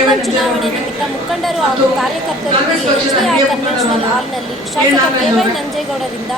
ಲೋಕಸಭಾ ಚುನಾವಣೆ ನಿಮಿತ್ತ ಮುಖಂಡರು ಹಾಗೂ ಕಾರ್ಯಕರ್ತರು ಎಚ್ಬಿಆರ್ ಕನ್ವೆನ್ಷನಲ್ ಹಾಲ್ನಲ್ಲಿ ಶಾಸಕ ಕೆ.ವೈ. ನಂಜೇಗೌಡರಿಂದ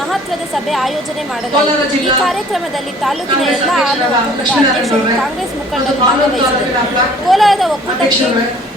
ಮಹತ್ವದ ಸಭೆ ಆಯೋಜನೆ ಮಾಡಲಾಯಿತು. ಈ ಕಾರ್ಯಕ್ರಮದಲ್ಲಿ ತಾಲೂಕಿನ ಎಲ್ಲ ಹಾಲು ಒಕ್ಕೂಟದ ಅಧ್ಯಕ್ಷರು, ಕಾಂಗ್ರೆಸ್ ಮುಖಂಡರು ಭಾಗವಹಿಸಿದರು. ಕೋಲಾರದ ಒಕ್ಕೂಟಕ್ಕೆ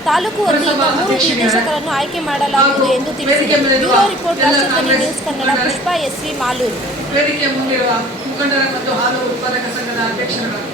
ತಾಲೂಕು ವತಿಯಿಂದ 3 ನಿರ್ದೇಶಕರನ್ನು ಆಯ್ಕೆ ಮಾಡಲಾಗುವುದು ಎಂದು ತಿಳಿಸಿದರು. Bureau report, ರಾಷ್ಟ್ರಧ್ವನಿ news Kannada. Pushpa SV. Malur. ವೇದಿಕೆ ಮುಂದಿರುವ ಮುಖಂಡರ ಮತ್ತು ಹಾಲು ಉತ್ಪಾದಕ ಸಂಘದ ಅಧ್ಯಕ್ಷರುಗಳು,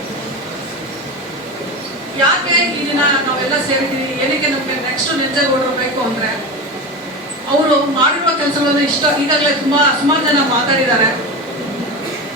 ಯಾಕೆ ಈ ದಿನ ನಾವೆಲ್ಲ ಸೇರಿದ್ದೀವಿ, ಏನಕ್ಕೆ ನಮಗೆ ನೆಕ್ಸ್ಟ್ ನಂಜೇಗೌಡರು ಬೇಕು ಅಂದ್ರೆ ಅವರು ಮಾಡಿರುವ ಕೆಲಸಗಳನ್ನು ಈಗಾಗಲೇ ಸುಮಾರು ಜನ ಮಾತಾಡಿದ್ದಾರೆ.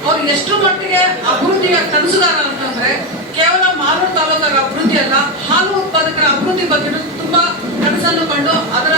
ಅವ್ರು ಎಷ್ಟು ಮಟ್ಟಿಗೆ ಅಭಿವೃದ್ಧಿಯ ಕನಸುಗಾರ ಅಂತಂದ್ರೆ ಕೇವಲ ಮಾಲೂರು ತಾಲೂಕರ ಅಭಿವೃದ್ಧಿ ಅಲ್ಲ, ಹಾಲು ಉತ್ಪಾದಕರ ಅಭಿವೃದ್ಧಿ ಬಗ್ಗೆ ತುಂಬಾ ಕನಸನ್ನು ಕಂಡು ಅದರ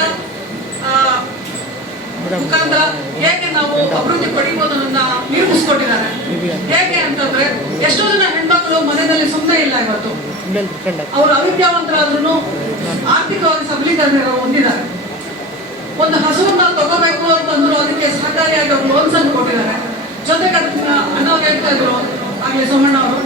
ಮುಖಾಂತರ ಹೇಗೆ ನಾವು ಅಭಿವೃದ್ಧಿ ಪಡಿಬಹುದು ಅನ್ನೋದನ್ನ ನಿರ್ಮಿಸ್ಕೊಟ್ಟಿದ್ದಾರೆ. ಹೇಗೆ ಅಂತಂದ್ರೆ ಎಷ್ಟೋ ಜನ ಹೆಣ್ಮಕ್ಳು ಮನೆಯಲ್ಲಿ ಸುಮ್ಮನೆ ಇಲ್ಲ. ಇವತ್ತು ಅವರು ಅವಿದ್ಯಾವಂತರಾದ್ರೂ ಆರ್ಥಿಕವಾಗಿ ಸಬಲೀಕರಣ ಹೊಂದಿದ್ದಾರೆ. ಒಂದು ಹಸುವನ್ನ ತಗೋಬೇಕು ಅಂತಂದ್ರು ಅದಕ್ಕೆ ಸಹಕಾರಿಯಾಗಿ ಅವರು ಲೋನ್ಸ್ ಅನ್ನು ಕೊಟ್ಟಿದ್ದಾರೆ. ಜೊತೆಗೆ ಅಣ್ಣ ಹೇಳ್ತಾ ಇದ್ರು ಆಗ್ಲಿ ಸೋಮಣ್ಣ ಅವರು,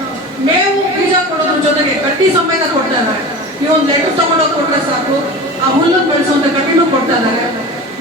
ಮೇವು ಬೀಜ ಕೊಡೋದ್ರ ಜೊತೆಗೆ ಕಟ್ಟಿ ಸಮೇತ ಕೊಡ್ತಾ ಇದ್ದಾರೆ. ನೀವು ಒಂದು ಲೆಟರ್ ತಗೊಂಡೋಗಿ ಕೊಟ್ರೆ ಸಾಕು, ಆ ಹುಲ್ಲನ್ನು ಬೆಳೆಸುವಂತ ಕಟ್ಟಿನೂ ಕೊಡ್ತಾ ಇದ್ದಾರೆ.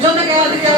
ಜೊತೆಗೆ ಅದಕ್ಕೆ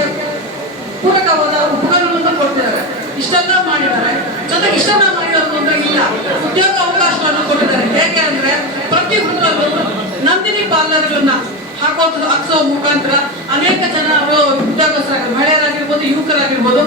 ಪೂರಕವಾದ ಉಪಕರಣಗಳನ್ನು ಕೊಡ್ತಿದ್ದಾರೆ. ಇಷ್ಟೆಲ್ಲ ಮಾಡಿದ್ದಾರೆ. ಜೊತೆಗೆ ಇಷ್ಟೆಲ್ಲ ಮಾಡಿರೋದು ಅಂತ ಇಲ್ಲ, ಉದ್ಯೋಗ ಅವಕಾಶವನ್ನು ಕೊಟ್ಟಿದ್ದಾರೆ. ಹೇಗೆ ಅಂದ್ರೆ ಪ್ರತಿ ಊರಲ್ಲೂ ನಂದಿನಿ ಪಾರ್ಲರ್ಗಳನ್ನ ಹಾಕೋ ಮುಖಾಂತರ ಅನೇಕ ಜನ ಉದ್ಯೋಗಸ್ಥರಾಗಿರ್ಬೋದು, ಮಹಿಳೆಯರಾಗಿರ್ಬೋದು, ಯುವಕರಾಗಿರ್ಬೋದು,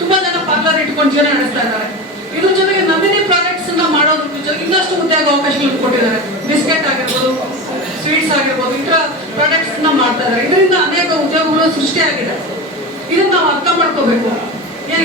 ತುಂಬಾ ಜನ ಪಾರ್ಲರ್ ಇಟ್ಕೊಂಡು ಜೀವನ ನಡೆಸ್ತಾ ಇದ್ದಾರೆ. ಇದ್ರ ಜೊತೆಗೆ ನಂದಿನಿ ಪ್ರಾಡಕ್ಟ್ಸ್ ಮಾಡೋದ್ರ ಜೊತೆಗೆ ಇನ್ನಷ್ಟು ಉದ್ಯೋಗ ಅವಕಾಶಗಳನ್ನು ಕೊಟ್ಟಿದ್ದಾರೆ. ಬಿಸ್ಕೆಟ್ ಆಗಿರ್ಬೋದು, ಸ್ವೀಟ್ಸ್ ಆಗಿರ್ಬೋದು, ಇತರ ಪ್ರಾಡಕ್ಟ್ಸ್ ಮಾಡ್ತಾ ಇದ್ದಾರೆ. ಇದರಿಂದ ಅನೇಕ ಉದ್ಯೋಗಗಳು ಸೃಷ್ಟಿಯಾಗಿದೆ. ಇದನ್ನ ನಾವು ಅರ್ಥ ಮಾಡ್ಕೋಬೇಕು.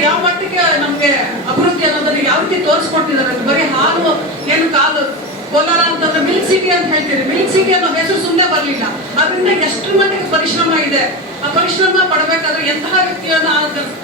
ಯಾವ ಮಟ್ಟಿಗೆ ನಮ್ಗೆ ಅಭಿವೃದ್ಧಿ ಅನ್ನೋದನ್ನ ಯಾವ ರೀತಿ ತೋರಿಸ್ಕೊಡ್ತಿದ್ದಾರೆ. ಬರೀ ಹಾಲು ಏನು ಕಾಲು ಕೋಲಾರ ಅಂತಂದ್ರೆ ಮಿಲ್ಕ್ ಸಿಟಿ ಅಂತ ಹೇಳ್ತೀರಿ. ಮಿಲ್ಕ್ ಸಿಟಿ ಅನ್ನೋ ಹೆಸರು ಸುಮ್ಮನೆ ಬರಲಿಲ್ಲ. ಅದರಿಂದ ಎಷ್ಟು ಮಟ್ಟಿಗೆ ಪರಿಶ್ರಮ ಇದೆ. ಆ ಪರಿಶ್ರಮ ಪಡಬೇಕಾದ್ರೆ ಎಂತಹ ವ್ಯಕ್ತಿಯನ್ನ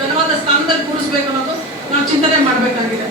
ಘನವಾದ ಸ್ಥಾನದಲ್ಲಿ ಕೂರಿಸ್ಬೇಕು ಅನ್ನೋದು ನಾವು ಚಿಂತನೆ ಮಾಡಬೇಕಾಗಿದೆ.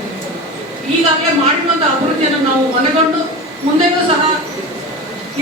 ಈಗಾಗಲೇ ಮಾಡಿರುವಂತ ಅಭಿವೃದ್ಧಿಯನ್ನು ನಾವು ಮನಗೊಂಡು ಮುಂದೆನೂ ಸಹ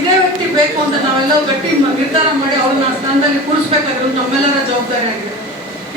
ಇದೇ ವ್ಯಕ್ತಿ ಬೇಕು ಅಂತ ನಾವೆಲ್ಲರೂ ಗಟ್ಟಿ ನಿರ್ಧಾರ ಮಾಡಿ ಅವ್ರನ್ನ ಸ್ಥಾನದಲ್ಲಿ ಕೂರಿಸ್ಬೇಕಾಗಿರೋದು ನಮ್ಮೆಲ್ಲರ ಜವಾಬ್ದಾರಿ ಆಗಿದೆ.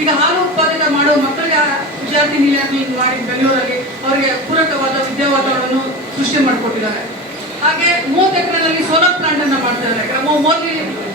ಈಗ ಹಾಲು ಉತ್ಪಾದನೆ ಮಾಡುವ ಮಕ್ಕಳಿಗೆ ವಿದ್ಯಾರ್ಥಿ ನಿಲಯದಲ್ಲಿ ಮಾಡಿ ಬೆಂಗಳೂರಲ್ಲಿ ಅವರಿಗೆ ಪೂರಕವಾದ ವಿದ್ಯಾ ವಾತಾವರಣವನ್ನು ಸೃಷ್ಟಿ ಮಾಡಿಕೊಟ್ಟಿದ್ದಾರೆ. ಹಾಗೆ 30 ಎಕರೆನಲ್ಲಿ ಸೋಲಾರ್ ಪ್ಲಾಂಟ್ ಅನ್ನ ಮಾಡ್ತಿದ್ದಾರೆ.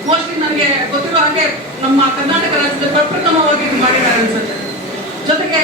ಮೋಸ್ಟ್ಲಿ ನನಗೆ ಗೊತ್ತಿರೋ ಹಾಗೆ ನಮ್ಮ ಕರ್ನಾಟಕ ರಾಜ್ಯದ ಪ್ರಪ್ರಥಮವಾಗಿ ಮಾಡಿದ್ದಾರೆ ಅನ್ಸುತ್ತೆ. ಜೊತೆಗೆ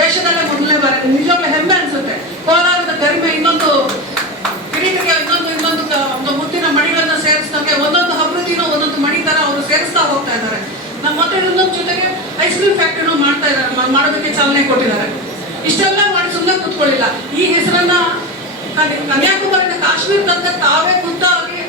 ದೇಶದಲ್ಲೇ ಮೊದಲನೇ ಬಾರಿ ನಿಜವಾಗ್ಲೂ ಹೆಮ್ಮೆ ಅನ್ಸುತ್ತೆ. ಕೋಲಾರದ ಗರಿಮೆ ಇನ್ನೊಂದು ಕಿರೀಟಕ್ಕೆ ಇನ್ನೊಂದು ಮುತ್ತಿನ ಮಣಿಗಳನ್ನ ಸೇರಿಸೋಕೆ ಒಂದೊಂದು ಅಭಿವೃದ್ಧಿನೂ ಒಂದೊಂದು ಮಣಿ ತರ ಅವರು ಸೇರಿಸ್ತಾ ಹೋಗ್ತಾ ಇದ್ದಾರೆ. ನಮ್ಮ ಮತ್ತೆ ಇನ್ನೊಂದು ಜೊತೆಗೆ ಐಸ್ ಕ್ರೀಮ್ ಫ್ಯಾಕ್ಟರಿನೂ ಮಾಡ್ತಾ ಇದ್ದಾರೆ, ಮಾಡೋದಕ್ಕೆ ಚಾಲನೆ ಕೊಟ್ಟಿದ್ದಾರೆ. ಇಷ್ಟೆಲ್ಲ ಮಾಡಿ ಸುಮ್ಮನೆ ಕೂತ್ಕೊಳ್ಳಿಲ್ಲ. ಈ ಹೆಸರನ್ನ ಕನ್ಯಾಕುಮಾರಿಯಿಂದ ಕಾಶ್ಮೀರ ತನಕ ತಾವೇ ಖುದ್ದಾಗಿ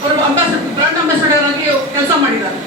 ಅವರು ಬ್ರಾಂಡ್ ಅಂಬಾಸಿಡರ್ ಆಗಿ ಕೆಲಸ ಮಾಡಿದ್ದಾರೆ.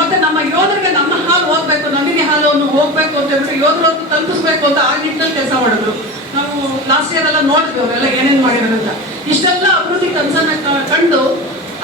ಮತ್ತೆ ನಮ್ಮ ಯೋಧರಿಗೆ ನಮ್ಮ ಹಾಲು ಹೋಗ್ಬೇಕು, ನಂದಿನಿ ಹಾಲನ್ನು ಹೋಗ್ಬೇಕು ಅಂತ ಹೇಳ್ಬಿಟ್ಟು ಯೋಧರನ್ನು ತಲುಪಿಸ್ಬೇಕು ಅಂತ ಆ ನಿಟ್ಟಿನಲ್ಲಿ ಕೆಲಸ ಮಾಡಿದ್ರು. ನಾವು ಲಾಸ್ಟ್ ಇಯರ್ ಎಲ್ಲ ನೋಡಿದ್ವಿ ಅವರೆಲ್ಲ ಏನೇನು ಮಾಡಿದ್ರು ಅಂತ. ಇಷ್ಟೆಲ್ಲ ಅಭಿವೃದ್ಧಿ ಕನಸನ್ನ ಕಂಡು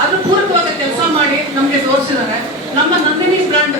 ಅದ್ರ ಪೂರಕವಾಗಿ ಕೆಲಸ ಮಾಡಿ ನಮಗೆ ತೋರಿಸಿದ್ದಾರೆ. ನಮ್ಮ ನಂದಿನಿ ಬ್ರ್ಯಾಂಡ್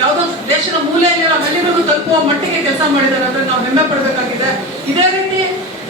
ಯಾವುದೋ ದೇಶದ ಮೂಲೆಯಲ್ಲಿರೋ ಹಳ್ಳಿಗಳಿಗೂ ತಲುಪುವ ಮಟ್ಟಿಗೆ ಕೆಲಸ ಮಾಡಿದ್ದಾರೆ ಅಂದ್ರೆ ನಾವು ಹೆಮ್ಮೆ ಪಡಬೇಕಾಗಿದೆ. ಇದೇ ರೀತಿ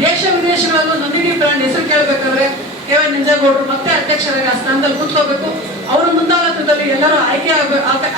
ದೇಶ ವಿದೇಶಗಳಲ್ಲೂ ನಂದಿನಿ ಬ್ರ್ಯಾಂಡ್ ಹೆಸರು ಕೇಳಬೇಕಾದ್ರೆ ಕೆ.ವೈ. ನಂಜೇಗೌಡರು ಮತ್ತೆ ಅಧ್ಯಕ್ಷರಾಗಿ ಆ ಸ್ಥಾನದಲ್ಲಿ ಕೂತ್ಕೋಬೇಕು. ಅವರ ಮುಂದಾಳತ್ವದಲ್ಲಿ ಎಲ್ಲರೂ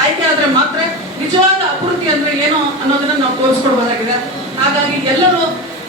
ಆಯ್ಕೆ ಆದ್ರೆ ಮಾತ್ರ ನಿಜವಾದ ಅಭಿವೃದ್ಧಿ ಅಂದ್ರೆ ಏನು ಅನ್ನೋದನ್ನ ನಾವು ತೋರಿಸ್ಕೊಡ್ಬೋದಾಗಿದೆ. ಹಾಗಾಗಿ ಎಲ್ಲರೂ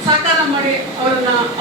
ಸಹಕಾರ ಮಾಡಿ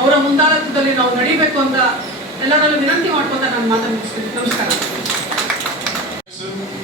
ಅವರ ಮುಂದಾಳತ್ವದಲ್ಲಿ ನಾವು ನಡಿಬೇಕು ಅಂತ ಎಲ್ಲರಲ್ಲೂ ವಿನಂತಿ ಮಾಡ್ಕೊಂತ ನಾನು ಮಾತನಾಡ್ತೀನಿ. ನಮಸ್ಕಾರ.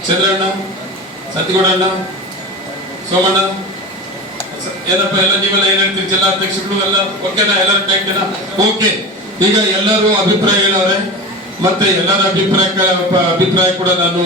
ಚಂದ್ರಣ್ಣ, ಸತ್ಯಗೌಡಣ್ಣ, ಸೋಮಣ್ಣ, ಏನಪ್ಪ ಎಲ್ಲ ನೀವೆಲ್ಲ ಏನ್ ಹೇಳ್ತೀರಿ? ಜಿಲ್ಲಾಧ್ಯಕ್ಷಗಳು ಎಲ್ಲ ಓಕೆನಾ? ಎಲ್ಲರ ಟ್ಯಾಂಕ್ನ ಓಕೆ. ಈಗ ಎಲ್ಲರೂ ಅಭಿಪ್ರಾಯ ಹೇಳವ್ರೆ. ಮತ್ತೆ ಎಲ್ಲರ ಅಭಿಪ್ರಾಯ ಕೂಡ ನಾನು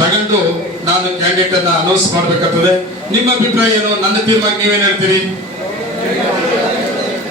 ತಗೊಂಡು ನಾನು ಕ್ಯಾಂಡಿಡೇಟ್ ಅನ್ನ ಅನೌನ್ಸ್ ಮಾಡ್ಬೇಕಾಗ್ತದೆ. ನಿಮ್ಮ ಅಭಿಪ್ರಾಯ ಏನು? ನನ್ನ ತೀರ್ಮಾನ ನೀವೇನ್ ಹೇಳ್ತೀರಿ?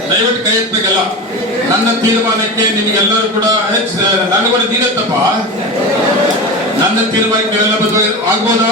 ದಯವಿಟ್ಟು ಕೈ ಎತ್ತಬೇಕಲ್ಲ. ನನ್ನ ತೀರ್ಮಾನಕ್ಕೆ ನಿಮಗೆಲ್ಲರೂ ಕೂಡ ನಾನು ಕೂಡ ನೀನತ್ತಪ್ಪ, ನನ್ನ ತೀರ್ಮಾನಕ್ಕೆ ನೀವೆಲ್ಲ ಬದಲಾಗಿ ಆಗ್ಬೋದಾ?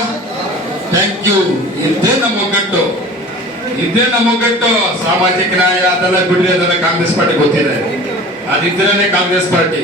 Thank you. ಇದೇ ನಮ್ಮ ಒಗ್ಗಟ್ಟು. ಸಾಮಾಜಿಕ ನ್ಯಾಯ ಅದೆಲ್ಲ ಬಿಡ್ರಿ, ಅದನ್ನ ಕಾಂಗ್ರೆಸ್ ಪಾರ್ಟಿ ಗೊತ್ತಿದೆ. ಅದಿದ್ರೇನೆ ಕಾಂಗ್ರೆಸ್ ಪಾರ್ಟಿ,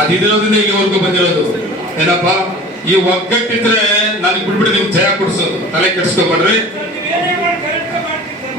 ಅದಿರೋದ್ರಿಂದ ಇಲ್ಲಿವರೆಗೂ ಬಂದಿರೋದು. ಏನಪ್ಪಾ, ಈ ಒಗ್ಗಟ್ಟಿದ್ರೆ ನನಗೆ ಬಿಡ್ಬಿಡಿ, ನಿಮ್ಗೆ ಜಯ ಕೊಡ್ಸೋದು. ತಲೆ ಕೆಡಿಸ್ಕೊಬೇಡ್ರಿ.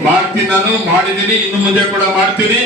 ಮಾಡ್ತೀನಿ, ನಾನು ಮಾಡಿದ್ದೀನಿ, ಇನ್ನು ಮುಂದೆ ಕೂಡ ಮಾಡ್ತೀನಿ.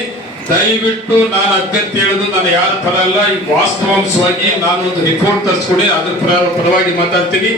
ದಯವಿಟ್ಟು ನಾನು ಅಗತ್ಯ ಹೇಳುದು, ನಾನು ಯಾರ ಪರ ಅಲ್ಲ. ಈ ವಾಸ್ತವಾಂಶವಾಗಿ ನಾನು ಒಂದು ರಿಪೋರ್ಟ್ ತರಿಸ್ಕೊಡಿ, ಅದ್ರ ಪರವಾಗಿ ಮಾತಾಡ್ತೀನಿ.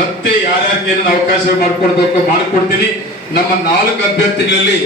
ಮತ್ತೆ ಯಾರ್ಯಾರಿಗೆ ಏನೇನು ಅವಕಾಶ ಮಾಡ್ಕೊಡ್ಬೇಕು ಮಾಡ್ಕೊಡ್ತೀನಿ. ನಮ್ಮ 4 ಅಭ್ಯರ್ಥಿಗಳಲ್ಲಿ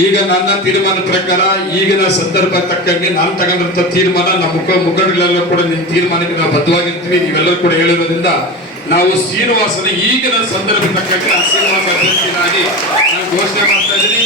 ಈಗ ನನ್ನ ತೀರ್ಮಾನ ಪ್ರಕಾರ ಈಗಿನ ಸಂದರ್ಭ ತಕ್ಕಂಗೆ ನಾನು ತಗೊಂಡಂತ ತೀರ್ಮಾನ ನಮ್ಮ ಮುಖಂಡಗಳೆಲ್ಲ ಕೂಡ ನಿನ್ನ ತೀರ್ಮಾನಕ್ಕೆ ನಾವು ಬದ್ಧವಾಗಿರ್ತೀವಿ. ನೀವೆಲ್ಲರೂ ಕೂಡ ಹೇಳಿರೋದ್ರಿಂದ ನಾವು ಶ್ರೀನಿವಾಸನ ಈಗಿನ ಸಂದರ್ಭ ತಕ್ಕಂಗೆ ಆ ಶ್ರೀನಿವಾಸ ಅಭ್ಯರ್ಥಿಯಾಗಿ ನಾನು ಘೋಷಣೆ ಮಾಡ್ತಾ ಇದ್ದೀನಿ.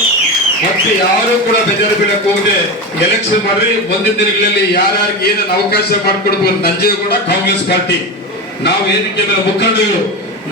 ಮತ್ತೆ ಯಾರು ಕೂಡ ಬೇಜಾರು ಬೀಳಕ್ಕೆ ಹೋಗದೆ ಎಲೆಕ್ಷನ್ ಮಾಡ್ರಿ. ಮುಂದಿನ ದಿನಗಳಲ್ಲಿ ಯಾರ್ಯಾರಿಗೆ ಏನೇನು ಅವಕಾಶ ಮಾಡಿಕೊಡ್ಬೋದು. ನಂಜೇಗೌಡ ಕಾಂಗ್ರೆಸ್ ಪಾರ್ಟಿ ನಾವು ಏನಕ್ಕೆ ಮುಖಂಡರು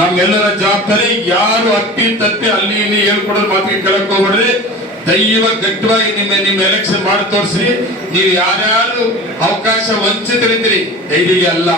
ನಮ್ಮೆಲ್ಲರ ಜವಾಬ್ದಾರಿ. ಯಾರು ಅಪ್ಪಿ ತಪ್ಪಿ ಅಲ್ಲಿ ಇಲ್ಲಿ ಹೇಳ್ಕೊಡೋದು ಮಾತಿಗೆ ಕೇಳಕ್ ಹೋಗ್ಬೇಡ್ರಿ. ದೈವ ಗಟ್ಟಿಯಾಗಿ ನಿಮ್ಮ ಎಲೆಕ್ಷನ್ ಮಾಡಿ ತೋರಿಸ್ರಿ. ನೀವು ಯಾರ್ಯಾರು ಅವಕಾಶ ವಂಚಿತರಿದ್ದೀರಿ ಡೈರಿಗೆ ಅಲ್ಲ,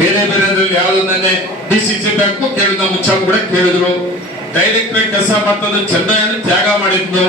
ಬೇರೆ ಬೇರೆದ್ರಲ್ಲಿ ಯಾವ್ದು ನೆನ್ನೆ DCC ಬ್ಯಾಂಕು ಕೇಳಿದ ಮುಚ್ಚ ಕೂಡ ಕೇಳಿದ್ರು. ಡೈರೆಕ್ಟರ್ ಕೆಲಸ ಮಾಡ್ತದ್ದು ಚೆನ್ನಾಗಿ ತ್ಯಾಗ ಮಾಡಿದ್ನು.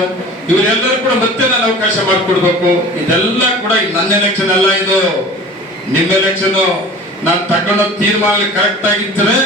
ಇವರೆಲ್ಲರೂ ಕೂಡ ಮತ್ತೆ ನಾನು ಅವಕಾಶ ಮಾಡಿಕೊಡ್ಬೇಕು. ಇದೆಲ್ಲ ಕೂಡ ನನ್ನ ಎಲೆಕ್ಷನ್ ಅಲ್ಲ, ಇದು ನಿಮ್ಮ ಎಲೆಕ್ಷನ್. ನಾನು ತಗೊಂಡ ತೀರ್ಮಾನ ಕರೆಕ್ಟ್ ಆಗಿದ್ರೆ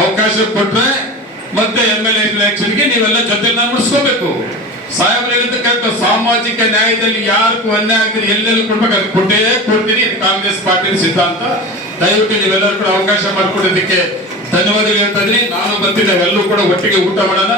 ಅವಕಾಶ ಕೊಟ್ರೆ ಮತ್ತೆ MLA ಎಲೆಕ್ಷನ್ಗೆ ನೀವೆಲ್ಲ ಜೊತೆ ನಾನು ಉಳಿಸ್ಕೋಬೇಕು. ಸಾಹೇಬ್ರು ಹೇಳಿದ್ದಕ್ಕಂತ ಸಾಮಾಜಿಕ ನ್ಯಾಯದಲ್ಲಿ ಯಾರಿಗೂ ಅನ್ಯಾಯ ಆಗಿದ್ರೆ ಎಲ್ಲೆಲ್ಲಿ ಕೊಡ್ಬೇಕು ಅದು ಕೊಟ್ಟೇ ಕೊಡ್ತೀನಿ. ಇದು ಕಾಂಗ್ರೆಸ್ ಪಾರ್ಟಿ ಸಿದ್ಧಾಂತ. ದಯವಿಟ್ಟು ನೀವೆಲ್ಲರೂ ಕೂಡ ಅವಕಾಶ ಮಾಡಿಕೊಡೋದಕ್ಕೆ ಧನ್ಯವಾದಗಳು ಹೇಳ್ತಾ ಇದ್ದೀನಿ. ನಾನು ಬರ್ತೀನಿ, ನಾವೆಲ್ಲರೂ ಕೂಡ ಒಟ್ಟಿಗೆ ಊಟ ಮಾಡೋಣ.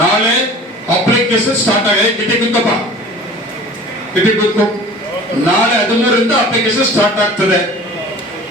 ನಾಳೆ ಅಪ್ಲಿಕೇಶನ್ ಸ್ಟಾರ್ಟ್ ಆಗಿದೆ. ಕಿಟಿ ಕುತ್ಕೋ. ನಾಳೆ 13ರಿಂದ ಅಪ್ಲಿಕೇಶನ್ ಸ್ಟಾರ್ಟ್ ಆಗ್ತದೆ.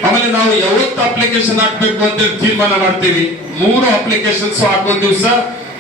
ಆಮೇಲೆ ನಾವು ಯಾವತ್ತು ಅಪ್ಲಿಕೇಶನ್ ಹಾಕ್ಬೇಕು ಅಂತ ತೀರ್ಮಾನ ಮಾಡ್ತೀವಿ. 3 ಅಪ್ಲಿಕೇಶನ್ಸ್ ಹಾಕೋ ದಿವಸ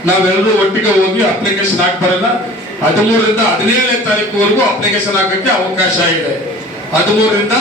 ನಾವೆಲ್ಲರೂ ಒಟ್ಟಿಗೆ ಹೋಗಿ ಅಪ್ಲಿಕೇಶನ್ ಹಾಕ್ಬರಲ್ಲ. 13ರಿಂದ 17ನೇ ತಾರೀಕುವರೆಗೂ ಅಪ್ಲಿಕೇಶನ್ ಹಾಕಕ್ಕೆ ಅವಕಾಶ ಇದೆ. 13ರಿಂದ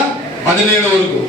17ವರೆಗೂ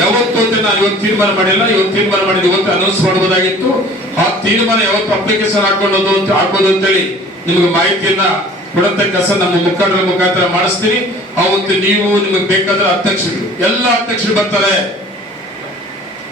ಯಾವತ್ತು ಅಂತ ನಾನು ಇವತ್ತು ತೀರ್ಮಾನ ಮಾಡಿಲ್ಲ. ಇವತ್ತು ತೀರ್ಮಾನ ಮಾಡಿದ್ದು ಇವತ್ತು ಅನೌನ್ಸ್ ಮಾಡಬಹುದಾಗಿತ್ತು. ಆ ತೀರ್ಮಾನ ಯಾವತ್ತು ಅಪ್ಲಿಕೇಶನ್ ಹಾಕೋದು ಅಂತೇಳಿ ನಿಮ್ಗೆ ಮಾಹಿತಿಯನ್ನ ಕೊಡಂತ ಕೆಲಸ ನಮ್ಮ ಮುಖಂಡರ ಮುಖಾಂತರ ಮಾಡಿಸ್ತೀವಿ. ಅವತ್ತು ನೀವು ನಿಮಗೆ ಬೇಕಾದ್ರೆ ಅಧ್ಯಕ್ಷರು ಎಲ್ಲ ಅಧ್ಯಕ್ಷರು ಬರ್ತಾರೆ.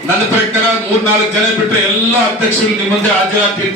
ನನ್ನ ಪ್ರಕಾರ 3-4 ಜನ ಬಿಟ್ಟರೆ ಎಲ್ಲ ಅಧ್ಯಕ್ಷರು ನಿಮ್ಮ ಮುಂದೆ ಹಾಜರಾಗ್ತಿರ್ತಾರೆ.